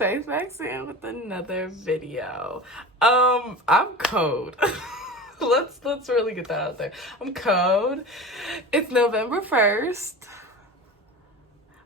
Space Maxine with another video. I'm Code. Let's really get that out there. I'm Code. It's November 1st.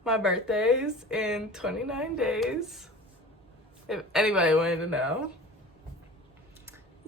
My birthday's in 29 days. If anybody wanted to know.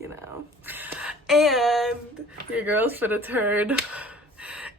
You know. And your girl's finna turn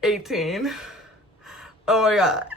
18. Oh my god.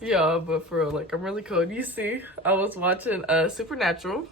Yeah, but for real, like, I'm really cold. You see, I was watching Supernatural.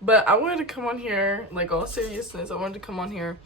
But I wanted to come on here, like, all seriousness, I wanted to come on here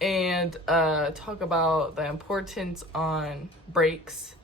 and talk about the importance on breaks.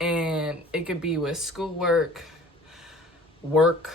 And it could be with schoolwork, work,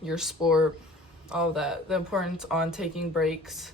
your sport, all that. The importance on taking breaks,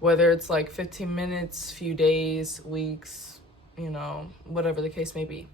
whether it's like 15 minutes, few days, weeks, you know, whatever the case may be.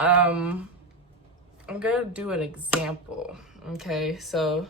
I'm gonna do an example. Okay, so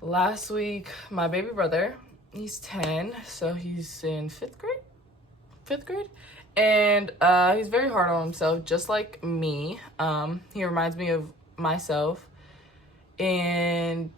last week, my baby brother, he's 10, so he's in fifth grade, and he's very hard on himself, just like me. He reminds me of myself, and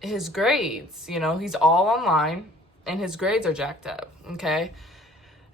his grades, you know, he's all online, and his grades are jacked up, okay?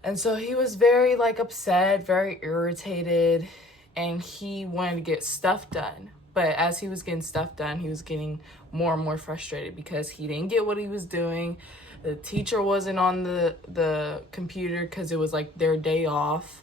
And so he was very, like, upset, very irritated, and he wanted to get stuff done. But as he was getting stuff done, he was getting more and more frustrated because he didn't get what he was doing. The teacher wasn't on the computer because it was, like, their day off.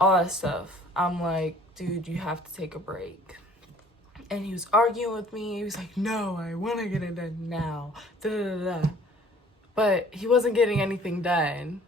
All that stuff. I'm like, dude, you have to take a break. And he was arguing with me. He was like, no, I want to get it done now. Da-da-da-da. But he wasn't getting anything done.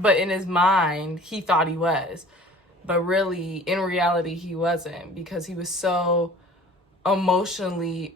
But in his mind, he thought he was. But really, in reality, he wasn't, because he was so emotionally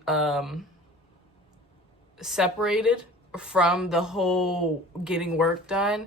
separated from the whole getting work done.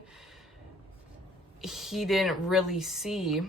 He didn't really see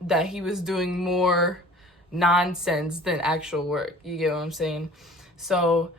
that he was doing more nonsense than actual work. You get what I'm saying? So,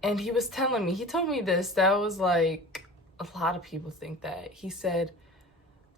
and he was telling me, he told me this, that was like, a lot of people think that. He said,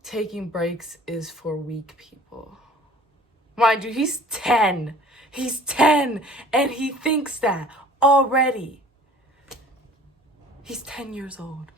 taking breaks is for weak people. Mind you, he's 10. He's 10, and he thinks that already. He's 10 years old.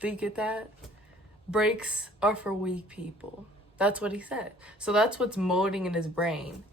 Do you get that? Breaks are for weak people. That's what he said. So that's what's molding in his brain.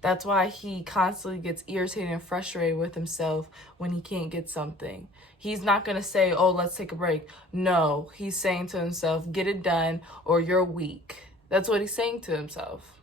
That's why he constantly gets irritated and frustrated with himself when he can't get something. He's not going to say, oh, let's take a break. No, he's saying to himself, get it done or you're weak. That's what he's saying to himself.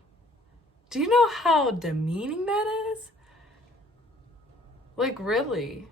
Do you know how demeaning that is? Like, really?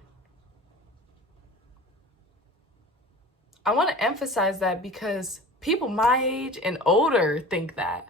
I want to emphasize that because people my age and older think that.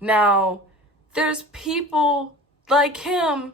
Now, there's people like him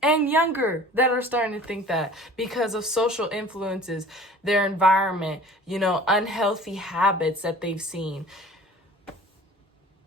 and younger that are starting to think that because of social influences, their environment, you know, unhealthy habits that they've seen.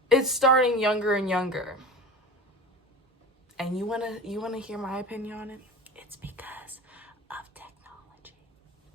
It's starting younger and younger. And you wanna hear my opinion on it? It's because of technology.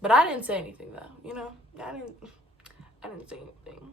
But I didn't say anything though, you know? I didn't say anything.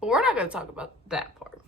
But we're not gonna talk about that part.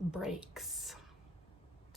Breaks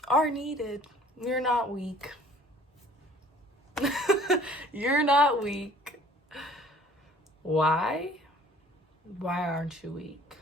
are needed. You're not weak. You're not weak. Why? Why aren't you weak?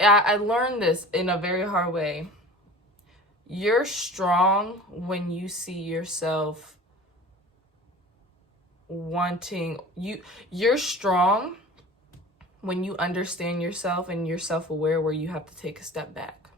I learned this in a very hard way. You're strong when you see yourself wanting you're strong when you understand yourself and you're self-aware where you have to take a step back.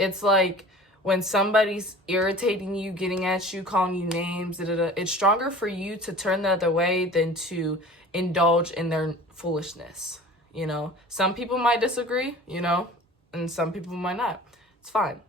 It's like when somebody's irritating you, getting at you, calling you names, it's stronger for you to turn the other way than to indulge in their foolishness. You know, some people might disagree, you know, and some people might not. It's fine.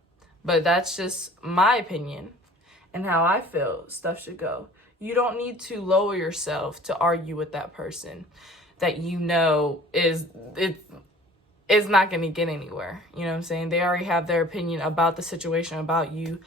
But that's just my opinion and how I feel stuff should go. You don't need to lower yourself to argue with that person that you know is not going to get anywhere. You know what I'm saying? They already have their opinion about the situation, about you.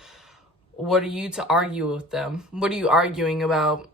what are you to argue with them? What are you arguing about?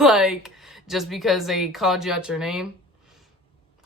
Like, just because they called you out your name?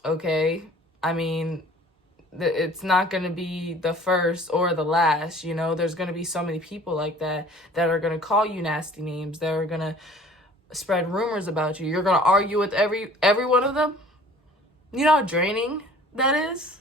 Okay. I mean, it's not going to be the first or the last, you know? There's going to be so many people like that are going to call you nasty names, that are going to spread rumors about you. You're going to argue with every one of them? You know how draining that is?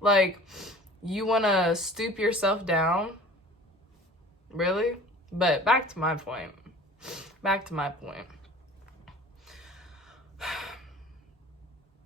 Like, you want to stoop yourself down? Really? But back to my point.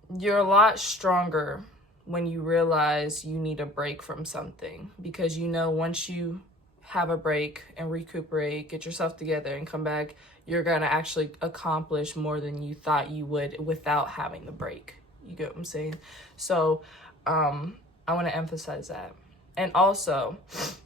You're a lot stronger when you realize you need a break from something, because you know once you have a break and recuperate, get yourself together and come back, you're going to actually accomplish more than you thought you would without having the break. You get what I'm saying? So, I want to emphasize that. And also,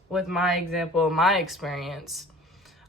with my example, my experience,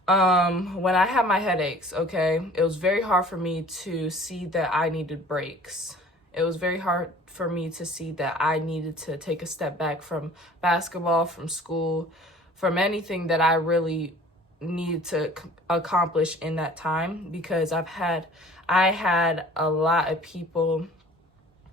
when I had my headaches, okay, it was very hard for me to see that I needed breaks. It was very hard for me to see that I needed to take a step back from basketball, from school, from anything that I really needed to accomplish in that time, because I had a lot of people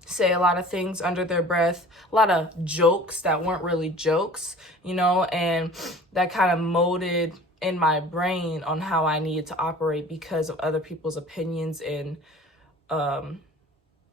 say a lot of things under their breath, a lot of jokes that weren't really jokes, you know, and that kind of molded in my brain on how I needed to operate because of other people's opinions and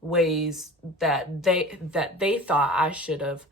ways that they thought I should have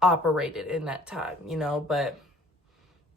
operated in that time, you know. But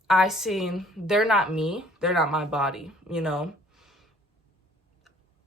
they're not me, they're not my body, you know.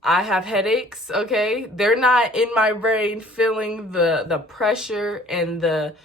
I have headaches, okay? They're not in my brain feeling the pressure and the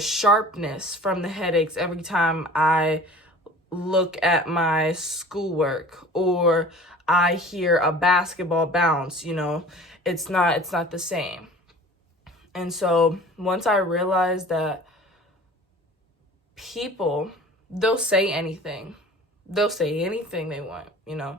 sharpness from the headaches every time I look at my schoolwork or I hear a basketball bounce, you know. It's not the same. And so once I realized that people, they'll say anything. They'll say anything they want, you know.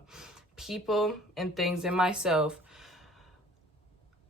People and things in myself,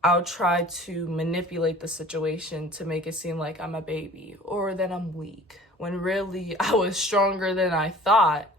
I'll try to manipulate the situation to make it seem like I'm a baby or that I'm weak, when really I was stronger than I thought,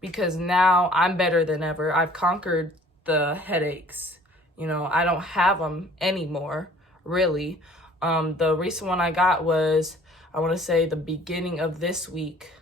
because now I'm better than ever. I've conquered the headaches. You know, I don't have them anymore, really. The recent one I got was, I want to say, the beginning of this week.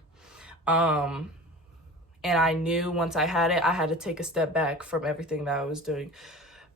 And I knew once I had it, I had to take a step back from everything that I was doing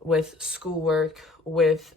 with schoolwork, with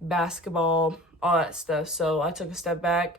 basketball, all that stuff. So I took a step back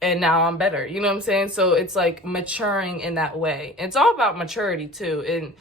and now I'm better. You know what I'm saying? So it's like maturing in that way. It's all about maturity too. And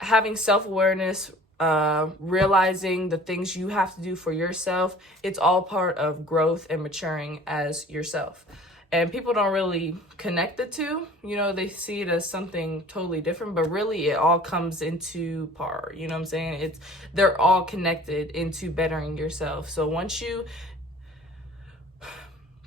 having self-awareness, realizing the things you have to do for yourself. It's all part of growth and maturing as yourself. And people don't really connect the two. You know, they see it as something totally different, but really it all comes into par. You know what I'm saying? They're all connected into bettering yourself. So once you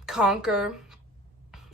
conquer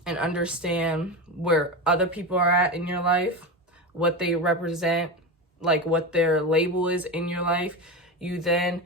and understand where other people are at in your life, what they represent, like what their label is in your life, you then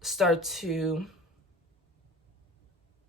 start to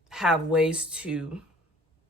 have ways to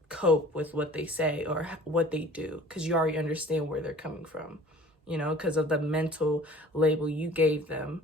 cope with what they say or what they do, because you already understand where they're coming from, you know, because of the mental label you gave them.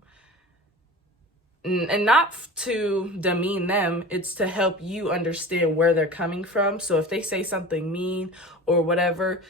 And not to demean them, it's to help you understand where they're coming from. So if they say something mean or whatever,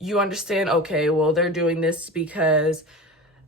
you understand, okay, well, they're doing this because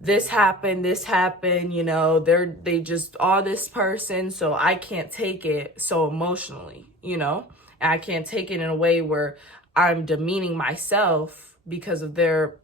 this happened, you know, they just are this person, so I can't take it so emotionally, you know, and I can't take it in a way where I'm demeaning myself because of their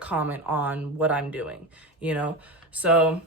comment on what I'm doing, you know. So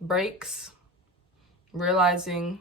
breaks, realizing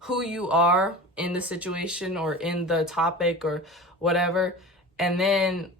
who you are in the situation or in the topic or whatever, and then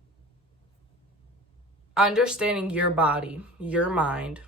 understanding your body, your mind,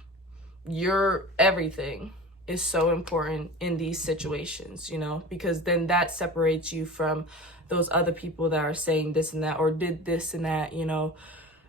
your everything is so important in these situations, you know, because then that separates you from those other people that are saying this and that or did this and that, you know,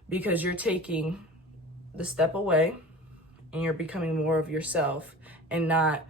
because you're taking the step away and you're becoming more of yourself and not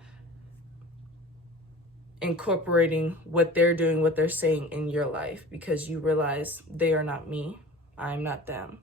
incorporating what they're doing, what they're saying in your life, because you realize they are not me. I'm not them.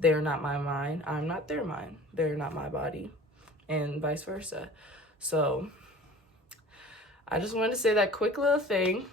They are not my mind. I'm not their mind. They're not my body, and vice versa. So I just wanted to say that quick little thing.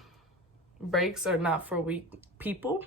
Breaks are not for weak people.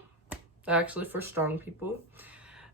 They're actually for strong people.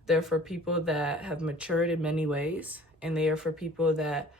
They're for people that have matured in many ways, and they are for people that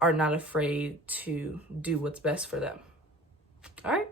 are not afraid to do what's best for them. All right,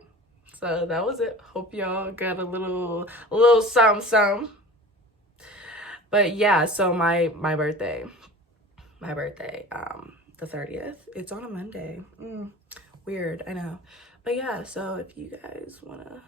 so that was it. Hope y'all got a little something. But yeah, so my birthday, the 30th. It's on a Monday. Weird, I know. But yeah, so if you guys wanna,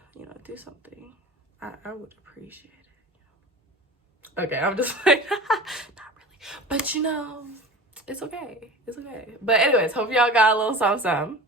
do something, I would appreciate it. Okay, I'm just like, not really. But it's okay. It's okay. But anyways, hope y'all got a little something.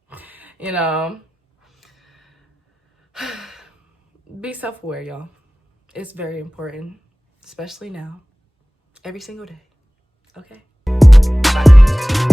Be self-aware, y'all. It's very important, especially now, every single day. Okay? Bye.